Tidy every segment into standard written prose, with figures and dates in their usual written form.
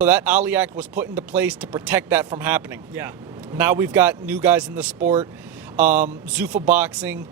So that Ali Act was put into place to protect that from happening. Yeah. Now we've got new guys in the sport, Zuffa Boxing,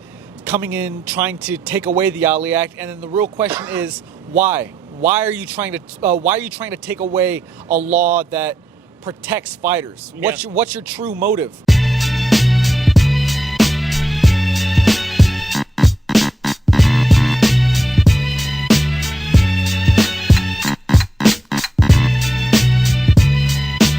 coming in trying to take away the Ali Act, and then the real question is why? Why are you trying to take away a law that protects fighters? Yeah. What's your true motive?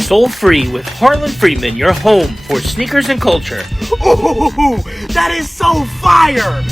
Soul Free with Harlan Friedman, your home for sneakers and culture. Ooh, that is so fire!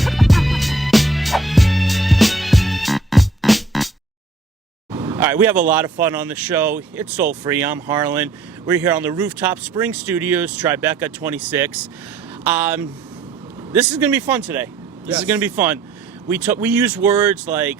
All right, we have a lot of fun on the show. It's Soul Free. I'm Harlan. We're here on the Rooftop Spring Studios, Tribeca 26. This is going to be fun today. This is going to be fun. We use words like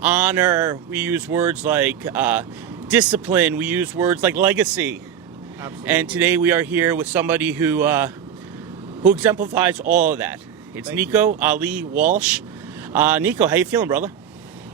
honor. We use words like discipline. We use words like legacy. Absolutely. And today we are here with somebody who exemplifies all of that. It's Thank Nico Ali Walsh. Nico, how you feeling, brother?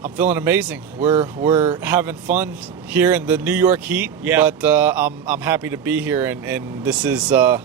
I'm feeling amazing. We're having fun here in the New York heat, Yeah. but I'm happy to be here, and this is a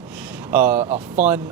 fun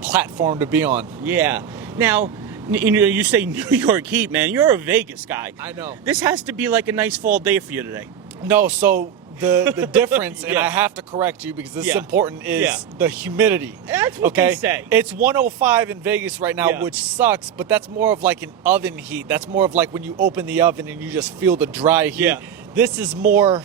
platform to be on. Yeah. Now, you say New York heat, man. You're a Vegas guy. I know. This has to be like a nice fall day for you today. No, so the difference, and Yeah. I have to correct you because this is Yeah. important, is Yeah. the humidity. That's what they say. It's 105 in Vegas right now, Yeah. which sucks, but that's more of like an oven heat. That's more of like when you open the oven and you just feel the dry heat. Yeah. This is more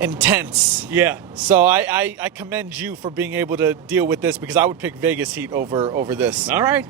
intense. Yeah. So I commend you for being able to deal with this, because I would pick Vegas heat over this. All right.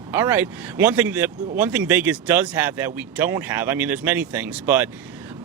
One thing Vegas does have that we don't have. I mean, there's many things, but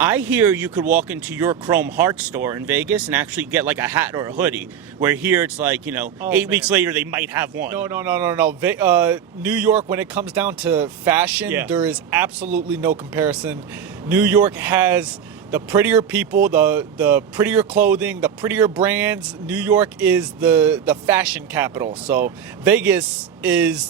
I hear you could walk into your Chrome Heart store in Vegas and actually get like a hat or a hoodie, where here it's like, 8 weeks later they might have one. No. New York, when it comes down to fashion, Yeah. there is absolutely no comparison. New York has the prettier people, the prettier clothing, the prettier brands. New York is the fashion capital. So Vegas is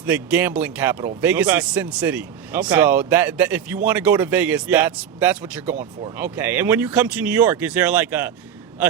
the gambling capital. Vegas Okay. is Sin City. Okay. So that if you want to go to Vegas, Yeah. that's what you're going for. Okay. And when you come to New York, is there like a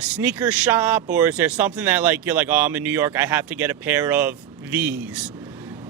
sneaker shop, or is there something that like you're like, oh, I'm in New York, I have to get a pair of these?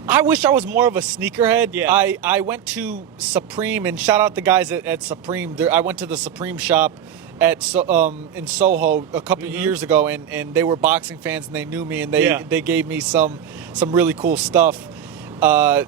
I wish I was more of a sneakerhead. Yeah. I went to Supreme, and shout out the guys at Supreme. I went to the Supreme shop in Soho a couple of years ago, and they were boxing fans, and they knew me, and they gave me some really cool stuff.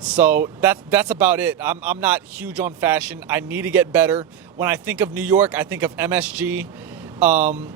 So that's about it. I'm not huge on fashion. I need to get better. When I think of New York, I think of MSG,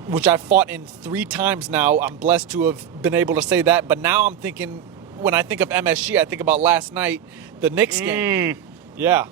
which I've fought in 3 times now. I'm blessed to have been able to say that. But now I'm thinking, when I think of MSG, I think about last night, the Knicks game. Yeah.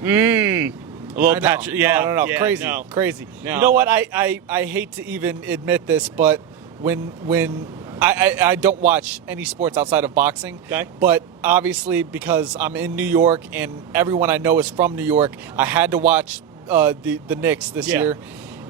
A little patch. Yeah. No. Yeah, Crazy. no. Crazy. No. You know what? I hate to even admit this, but when I don't watch any sports outside of boxing. Okay. But obviously, because I'm in New York and everyone I know is from New York, I had to watch the Knicks this year.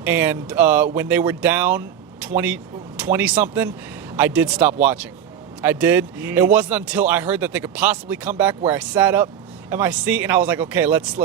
And when they were down 20 something, I did stop watching. I did. It wasn't until I heard that they could possibly come back where I sat up in my seat and I was like, okay, let's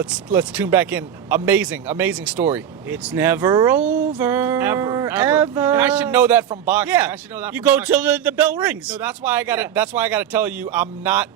tune back in. Amazing story. It's never over. Ever. Ever. And I should know that from boxing. Yeah. I should know that. You from go boxing. till the bell rings. So that's why I gotta. Yeah. That's why I gotta tell you, I'm not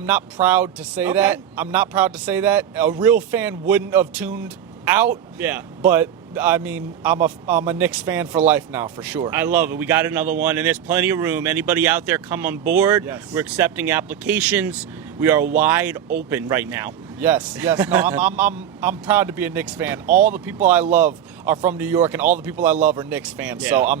proud to say Okay. that. I'm not proud to say that. A real fan wouldn't have tuned out. Yeah. But I mean, I'm a Knicks fan for life now, for sure. I love it. We got another one, and there's plenty of room. Anybody out there, come on board. Yes. We're accepting applications. We are wide open right now. Yes. No, I'm proud to be a Knicks fan. All the people I love are from New York, and all the people I love are Knicks fans. So Yeah. I'm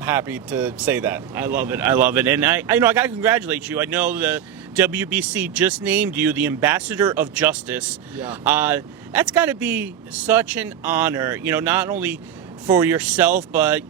happy to say that. I love it. And I got to congratulate you. I know the WBC just named you the Ambassador of Justice. Yeah. That's got to be such an honor, not only for yourself, but,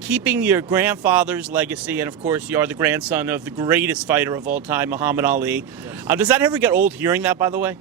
keeping your grandfather's legacy. And, of course, you are the grandson of the greatest fighter of all time, Muhammad Ali. Yes. Does that ever get old hearing that, by the way?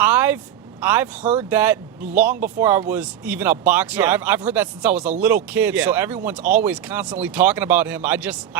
I've I've heard that long before I was even a boxer. Yeah. I've heard that since I was a little kid. Yeah. So everyone's always constantly talking about him. I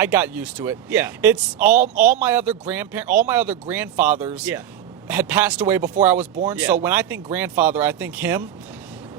got used to it. Yeah. It's all my other grandfathers Yeah. had passed away before I was born. Yeah. So when I think grandfather, I think him.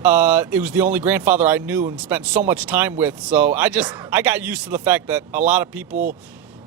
It was the only grandfather I knew and spent so much time with. So I got used to the fact that a lot of people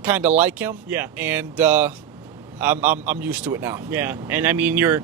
kind of like him. Yeah. And I'm used to it now. Yeah, and I mean, you're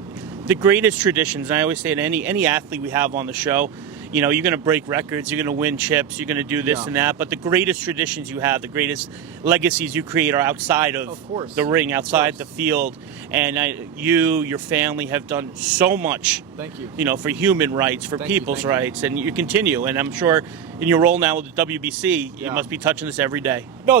the greatest traditions. And I always say to any athlete we have on the show, you know, you're going to break records, you're going to win chips, you're going to do this and that. But the greatest traditions you have, the greatest legacies you create, are outside of course. the ring, outside the field. And your family have done so much. Thank you. You know, for human rights, for people's rights, and you continue. And I'm sure in your role now with the WBC, you must be touching this every day. No,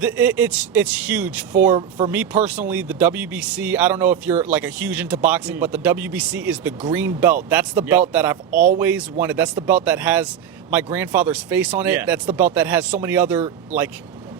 it's huge for me personally. The WBC. I don't know if you're like a huge into boxing, but the WBC is the green belt. That's the belt that I've always wanted. That's the belt that has my grandfather's face on it. Yeah. That's the belt that has so many other like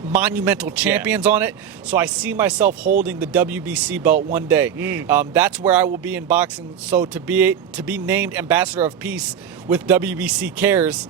monumental champions on it. So I see myself holding the WBC belt one day. That's where I will be in boxing. So to be named Ambassador of Peace with WBC Cares,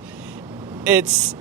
it's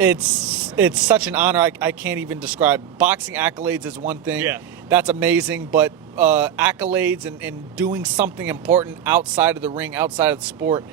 such an honor. I can't even describe. Boxing accolades is one thing. Yeah. That's amazing, but accolades and doing something important outside of the ring, outside of the sport,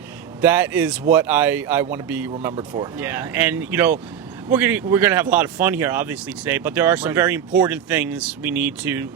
that is what I want to be remembered for. Yeah, and you know, we're gonna have a lot of fun here, obviously, today. But there are some very important things we need to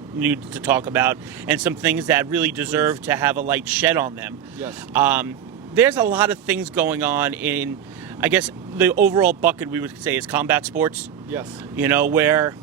talk about, and some things that really deserve to have a light shed on them. Yes. There's a lot of things going on in, I guess, the overall bucket we would say is combat sports. Yes. You know, where,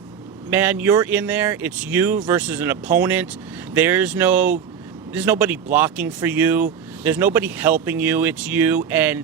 man, you're in there. It's you versus an opponent. There's nobody blocking for you. There's nobody helping you. It's you. And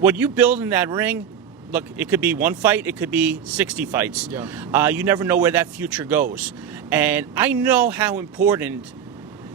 what you build in that ring, look, it could be one fight. It could be 60 fights. Yeah. You never know where that future goes. And I know how important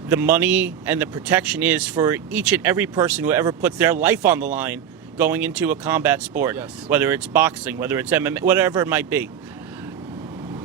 the money and the protection is for each and every person who ever puts their life on the line going into a combat sport, whether it's boxing, whether it's MMA, whatever it might be.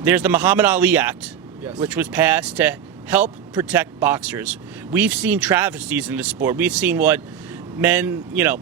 There's the Muhammad Ali Act, which was passed to help protect boxers. We've seen travesties in the sport. We've seen what men, you know,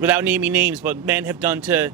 without naming names, but men have done to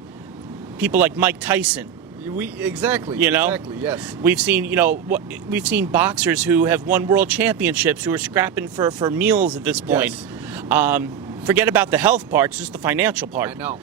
people like Mike Tyson. Exactly. You know? Exactly, yes. We've seen boxers who have won world championships who are scrapping for meals at this point. Yes. Forget about the health part, it's just the financial part. I know.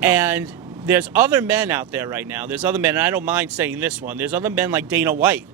And there's other men out there right now. There's other men, and I don't mind saying this one. There's other men like Dana White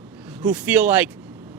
who feel like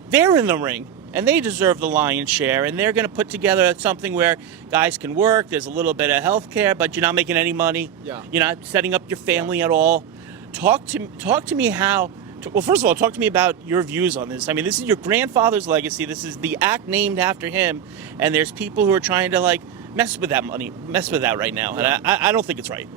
they're in the ring and they deserve the lion's share, and they're going to put together something where guys can work. There's a little bit of health care, but you're not making any money. Yeah. You're not setting up your family at all. Talk to me how. Well, first of all, talk to me about your views on this. I mean, this is your grandfather's legacy. This is the act named after him, and there's people who are trying to like mess with that right now, and I don't think it's right.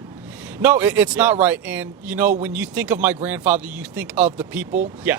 No, it's not right. And you know, when you think of my grandfather, you think of the people. Yeah.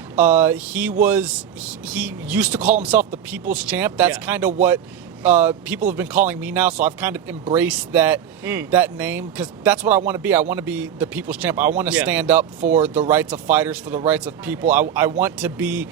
He used to call himself the people's champ. That's kind of what people have been calling me now. So I've kind of embraced that name, because that's what I want to be. I want to be the people's champ. I want to stand up for the rights of fighters, for the rights of people. I want to be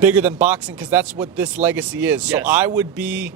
bigger than boxing, because that's what this legacy is. So I would be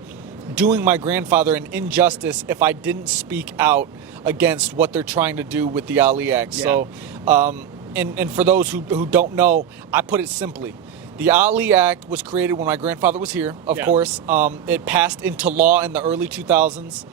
doing my grandfather an injustice if I didn't speak out against what they're trying to do with the Ali Act. So, and for those who don't know, I put it simply. The Ali Act was created when my grandfather was here, of course. It passed into law in the early 2000s.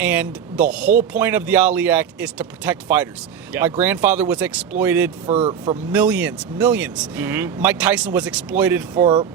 And the whole point of the Ali Act is to protect fighters. My grandfather was exploited for millions. Mm-hmm. Mike Tyson was exploited for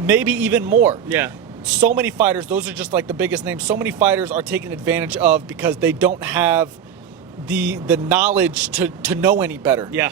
maybe even more. Yeah. So many fighters, those are just like the biggest names. So many fighters are taken advantage of because they don't have the knowledge to know any better. Yeah.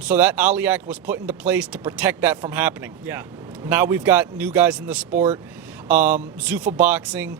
So that Ali Act was put into place to protect that from happening. Yeah. Now we've got new guys in the sport, Zuffa Boxing,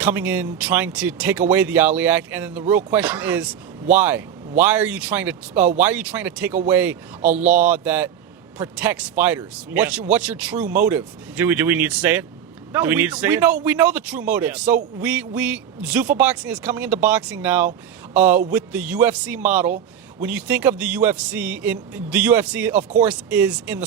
coming in trying to take away the Ali Act, and then the real question is why? Why are you trying to take away a law that protects fighters? Yeah. What's your true motive? Do we need to say it? No, do we need to say it? We know the true motive. Yeah. So Zuffa Boxing is coming into boxing now with the UFC model. When you think of the UFC, of course, is in the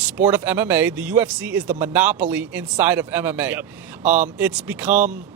sport of MMA. The UFC is the monopoly inside of MMA. Yep. It's become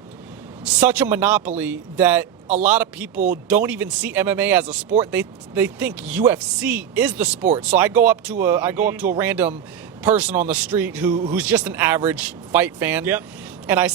such a monopoly that a lot of people don't even see MMA as a sport. They think UFC is the sport. So I go up to a random person on the street who's just an average fight fan. Yep. And I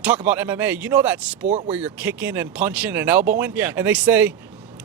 talk about MMA. You know that sport where you're kicking and punching and elbowing? Yeah. And they say,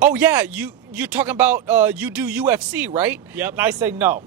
"Oh yeah, you're talking about you do UFC, right?" Yep. And I say no.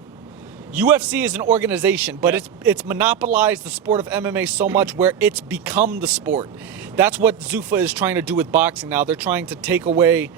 UFC is an organization, but it's monopolized the sport of MMA so much where it's become the sport. That's what Zuffa is trying to do with boxing now. They're trying to take away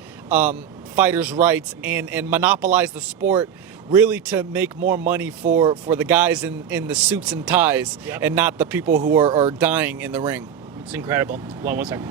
fighters' rights and monopolize the sport, really to make more money for the guys in the suits and ties, and not the people who are dying in the ring. It's incredible. One second.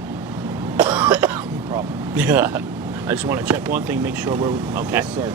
No problem. Yeah. I just want to check one thing, make sure we're okay. Yes, sir.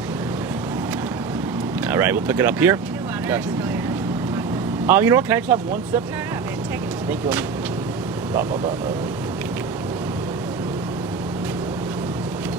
All right, we'll pick it up here. Gotcha. You know what? Can I just have one sip? Sure, I mean, take it. Thank you.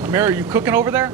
Amir, are you cooking over there?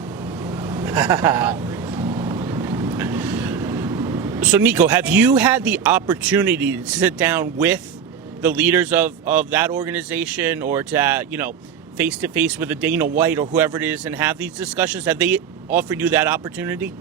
So, Nico, have you had the opportunity to sit down with the leaders of that organization, or to, face to face with a Dana White or whoever it is, and have these discussions? Have they offered you that opportunity?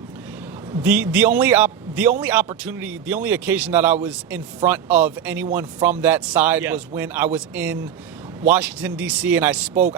The only opportunity, the only occasion that I was in front of anyone from that side was when I was in Washington, D.C., and I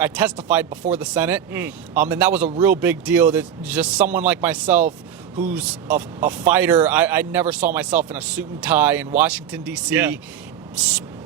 testified before the Senate. And that was a real big deal. That just someone like myself who's a fighter, I never saw myself in a suit and tie in Washington, D.C.,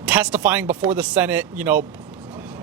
testifying before the Senate,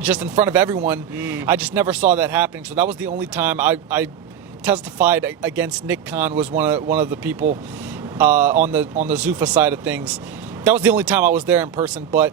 just in front of everyone. I just never saw that happening. So that was the only time I testified against Nick Khan, was one of the people on the Zuffa side of things. That was the only time I was there in person. But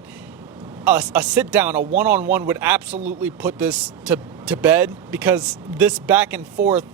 a sit down, a one-on-one would absolutely put this to bed, because this back and forth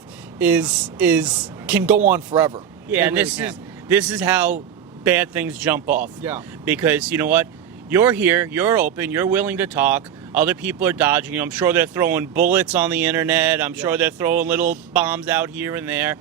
can go on forever. Yeah, and this is how bad things jump off. Yeah. Because you know what? You're here, you're open, you're willing to talk. Other people are dodging you. I'm sure they're throwing bullets on the internet. I'm sure they're throwing little bombs out here and there.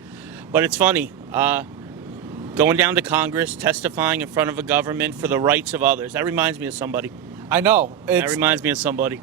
But it's funny. Going down to Congress, testifying in front of a government for the rights of others. That reminds me of somebody. I know. That reminds me of somebody.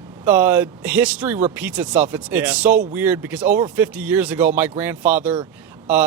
History repeats itself. It's so weird, because over 50 years ago, my grandfather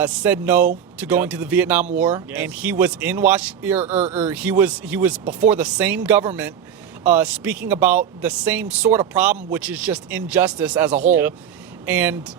said no to going to the Vietnam War, and he was in he was before the same government, speaking about the same sort of problem, which is just injustice as a whole. And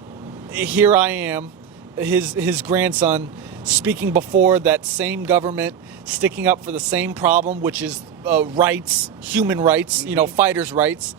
here I am, his grandson, speaking before that same government, sticking up for the same problem, which is rights, human rights, fighters' rights.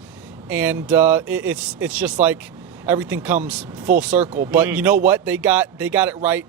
And it's just like everything comes full circle. But you know what? They got it right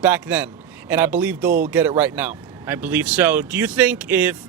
back then, and I believe they'll get it right now. I believe so. Do you think if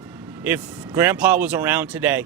Grandpa was around today,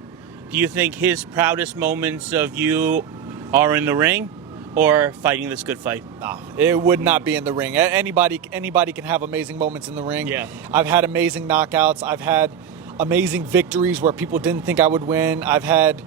do you think his proudest moments of you are in the ring or fighting this good fight? No, it would not be in the ring. Anybody can have amazing moments in the ring. Yeah. I've had amazing knockouts. I've had amazing victories where people didn't think I would win. I've had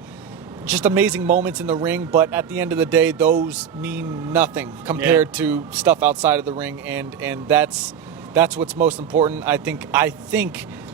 just amazing moments in the ring, but at the end of the day, those mean nothing compared to stuff outside of the ring, and that's what's most important. I think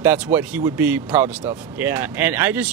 that's what he would be proudest of. Yeah, and I just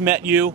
met you.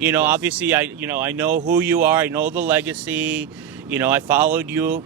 Obviously, I know who you are. I know the legacy. I followed you.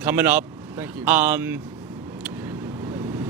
Coming up. Thank you.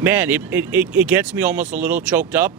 Man, it gets me almost a little choked up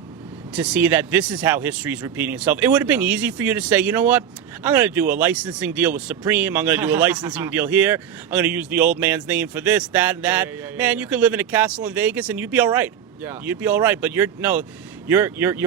to see that this is how history is repeating itself. It would have been easy for you to say, you know what, I'm going to do a licensing deal with Supreme. I'm going to do a licensing deal here. I'm going to use the old man's name for this, that, and that. Man, you could live in a castle in Vegas and you'd be all right. Yeah. You'd be all right. But you're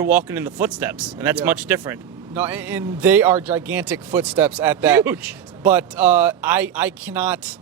walking in the footsteps, and that's much different. No, and they are gigantic footsteps at that. Huge. But I can't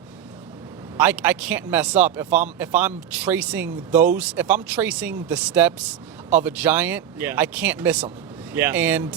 mess up if I'm tracing the steps of a giant. I can't miss him. And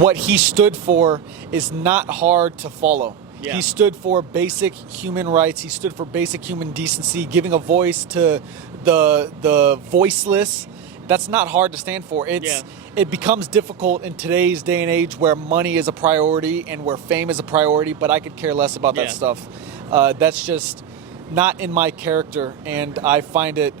what he stood for is not hard to follow. He stood for basic human rights. He stood for basic human decency, giving a voice to the voiceless. That's not hard to stand for. It becomes difficult in today's day and age where money is a priority and where fame is a priority, but I could care less about that stuff. That's just not in my character, and I find it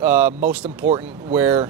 most important where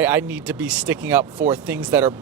I need to be sticking up for things that are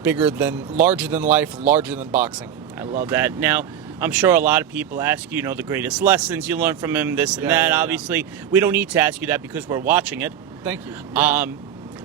larger than life, larger than boxing. I love that. Now, I'm sure a lot of people ask you, the greatest lessons you learned from him, this and that. Obviously, we don't need to ask you that because we're watching it. Thank you. I'm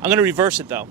going to reverse it, though.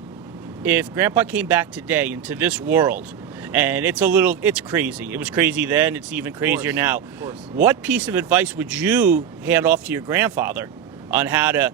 If Grandpa came back today into this world, and it's crazy. It was crazy then. It's even crazier now. Of course. What piece of advice would you hand off to your grandfather on how to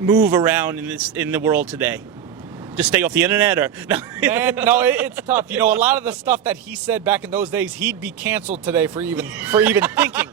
move around in the world today? Just stay off the internet, or no? Man, no, it's tough. A lot of the stuff that he said back in those days, he'd be canceled today for even thinking.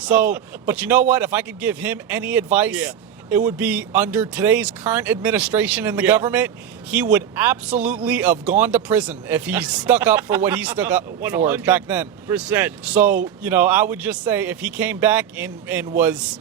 So, but you know what? If I could give him any advice, it would be under today's current administration in the government, he would absolutely have gone to prison if he stuck up for what he stuck up for back then. %. So, I would just say if he came back and was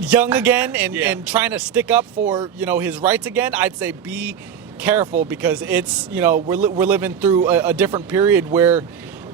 young again and trying to stick up for, his rights again, I'd say be careful, because it's, we're living through a different period where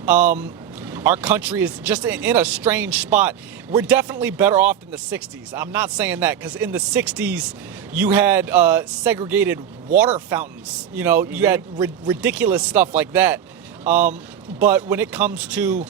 our country is just in a strange spot. We're definitely better off in the 60s. I'm not saying that, because in the 60s, you had segregated water fountains. You had ridiculous stuff like that. But when it comes to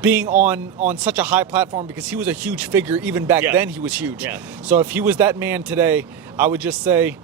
being on such a high platform, because he was a huge figure, even back then he was huge. Yeah. So if he was that man today, I would just say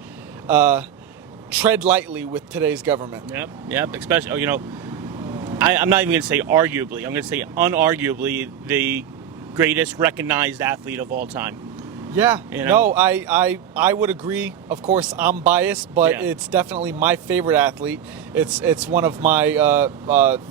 tread lightly with today's government. Yep. Especially, I'm not even going to say arguably. I'm going to say unarguably the greatest recognized athlete of all time. Yeah. No, I would agree. Of course, I'm biased, but it's definitely my favorite athlete. It's one of my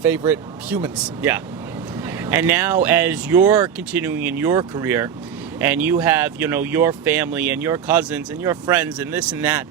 favorite humans. Yeah. And now, as you're continuing in your career, and you have, your family and your cousins and your friends and this and that,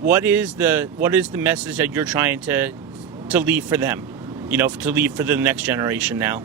what is the message that you're trying to leave for them? To leave for the next generation now?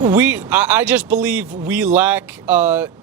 I just believe we lack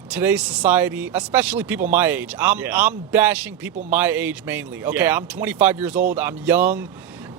today's society, especially people my age. I'm bashing people my age mainly. Okay, I'm 25 years old. I'm young.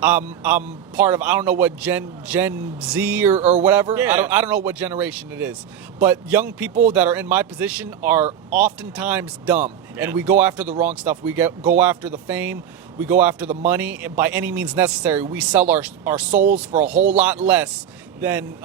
I'm part of, I don't know what Gen Z or whatever. I don't know what generation it is. But young people that are in my position are oftentimes dumb. And we go after the wrong stuff. We go after the fame. We go after the money by any means necessary. We sell our souls for a whole lot less than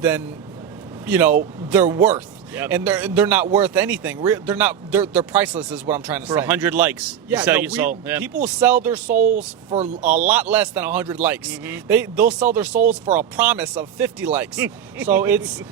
they're worth. Yep. And they're not worth anything. They're priceless, is what I'm trying to say. For 100 likes, you sell your soul. Yep. People sell their souls for a lot less than 100 likes. Mm-hmm. They'll sell their souls for a promise of 50 likes. So it's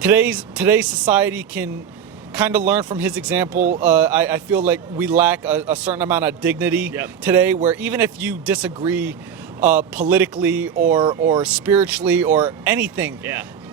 today's society can kind of learn from his example. I feel like we lack a certain amount of dignity today, where even if you disagree politically or spiritually or anything,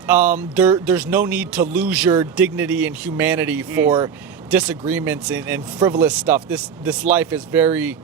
there's no need to lose your dignity and humanity for disagreements and frivolous stuff. This life is very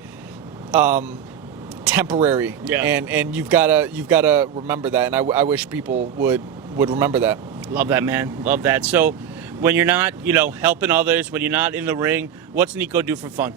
temporary, and you've gotta remember that. And I wish people would remember that. Love that, man. Love that. So, when you're not, helping others, when you're not in the ring, what's Nico do for fun?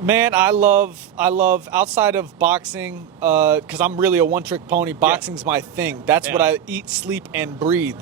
Man, I love outside of boxing, because I'm really a one-trick pony. Boxing's my thing. That's what I eat, sleep, and breathe.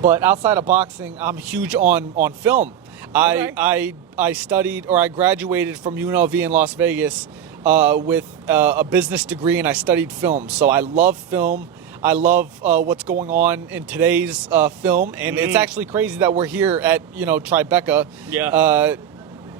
But outside of boxing, I'm huge on film. Okay. I studied, or I graduated from UNLV in Las Vegas with a business degree, and I studied film. So I love film. I love what's going on in today's film, and it's actually crazy that we're here at Tribeca.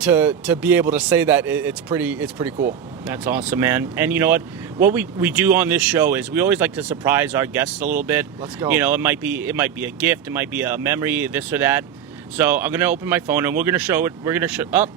To be able to say that, it's pretty cool. That's awesome, man. And you know what we do on this show is we always like to surprise our guests a little bit. Let's go. It might be a gift, it might be a memory, this or that. So I'm gonna open my phone and we're gonna show up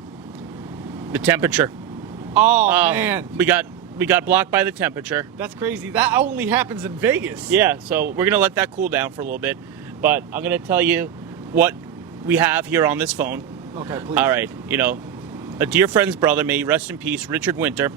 the temperature. Oh man, we got blocked by the temperature. That's crazy. That only happens in Vegas. Yeah, so we're gonna let that cool down for a little bit, but I'm gonna tell you what we have here on this phone. Okay, please. All right, a dear friend's brother, may he rest in peace, Richard Winter,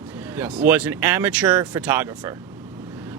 was an amateur photographer.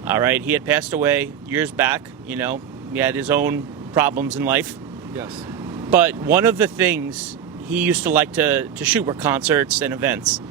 All right, he had passed away years back. He had his own problems in life. Yes. But one of the things he used to like to shoot were concerts and events.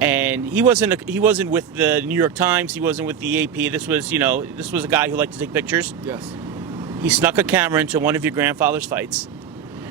And he wasn't with the New York Times. He wasn't with the AP. This was a guy who liked to take pictures. Yes. He snuck a camera into one of your grandfather's fights,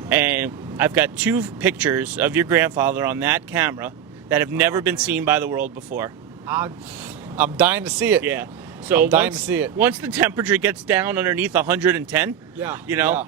and I've got 2 pictures of your grandfather on that camera that have never been seen by the world before. I'm dying to see it. Yeah. So I'm dying to see it. Once the temperature gets down underneath 110, we're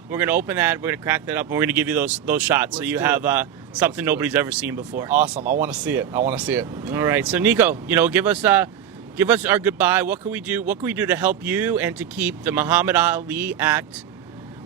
going to open that, we're going to crack that up, and we're going to give you those shots so you have something nobody's ever seen before. Awesome. I want to see it. All right. So Nico, give us our goodbye. What can we do? What can we do to help you and to keep the Muhammad Ali Act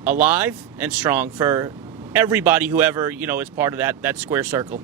alive and strong for everybody who ever, is part of that square circle?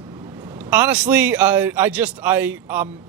Honestly, I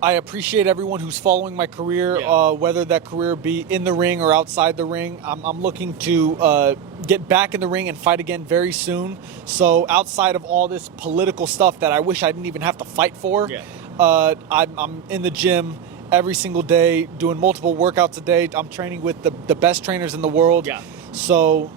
appreciate everyone who's following my career, whether that career be in the ring or outside the ring. I'm looking to get back in the ring and fight again very soon. So outside of all this political stuff that I wish I didn't even have to fight for, I'm in the gym every single day, doing multiple workouts a day. I'm training with the best trainers in the world. Yeah. So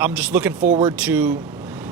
I'm just looking forward to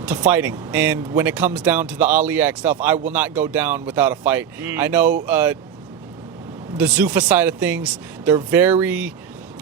fighting, and when it comes down to the Ali Act stuff, I will not go down without a fight. I know the Zuffa side of things, they're very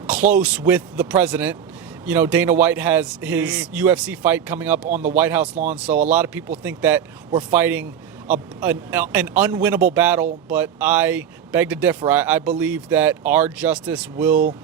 close with the president. Dana White has his UFC fight coming up on the White House lawn, so a lot of people think that we're fighting an unwinnable battle, but I beg to differ. I believe that our justice will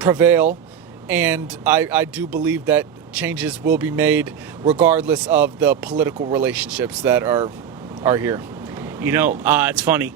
prevail, and I do believe that changes will be made regardless of the political relationships that are here. It's funny,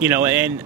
and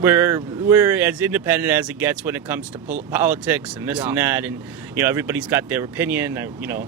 we're as independent as it gets when it comes to politics and this and that, and everybody's got their opinion. I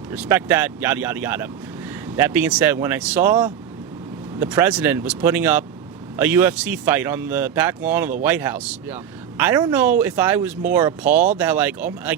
respect that, yada yada yada. That being said, when I saw the president was putting up a UFC fight on the back lawn of the White House, I don't know if I was more appalled that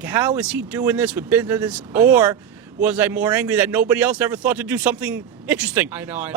how is he doing this with business, or was I more angry that nobody else ever thought to do something interesting? I know.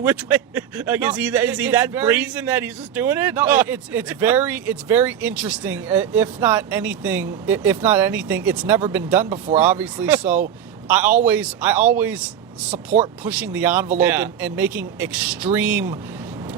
Which way? Is he that brazen that he's just doing it? No, it's very interesting. If not anything, it's never been done before, obviously. So I always support pushing the envelope and making extreme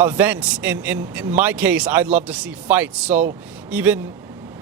events. In my case, I'd love to see fights. So even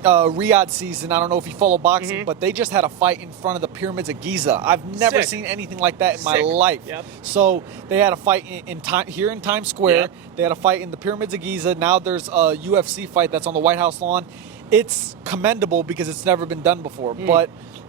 Riyadh season, I don't know if you follow boxing, but they just had a fight in front of the pyramids of Giza. I've never seen anything like that in my life. So they had a fight here in Times Square. They had a fight in the pyramids of Giza. Now there's a UFC fight that's on the White House lawn. It's commendable because it's never been done before, but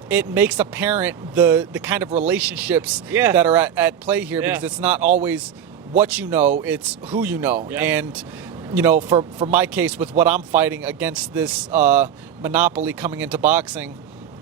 it makes apparent the kind of relationships that are at play here, because it's not always what you know, it's who you know. And for my case, with what I'm fighting against this monopoly coming into boxing,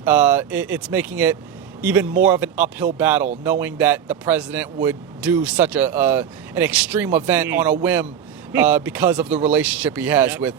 it's making it even more of an uphill battle, knowing that the president would do such an extreme event on a whim because of the relationship he has with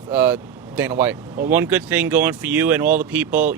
Dana White. Well, one good thing going for you and all the people,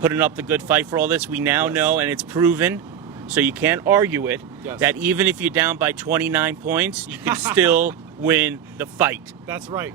putting up the good fight for all this, we now know, and it's proven, so you can't argue it, that even if you're down by 29 points, you can still win the fight. That's right.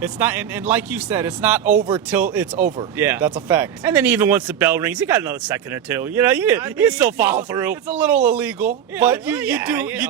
It's not, and like you said, it's not over till it's over. Yeah. That's a fact. And then even once the bell rings, you got another second or two. You still follow through. It's a little illegal, but you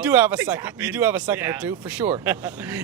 do have a second. You do have a second or two, for sure.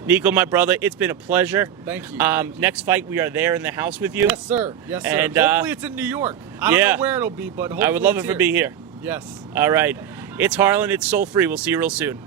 Nico, my brother, it's been a pleasure. Thank you. Next fight, we are there in the house with you. Yes, sir. And hopefully it's in New York. I don't know where it'll be, but hopefully I would love it to be here. Yes. All right. It's Harlan. It's Soul Free. We'll see you real soon.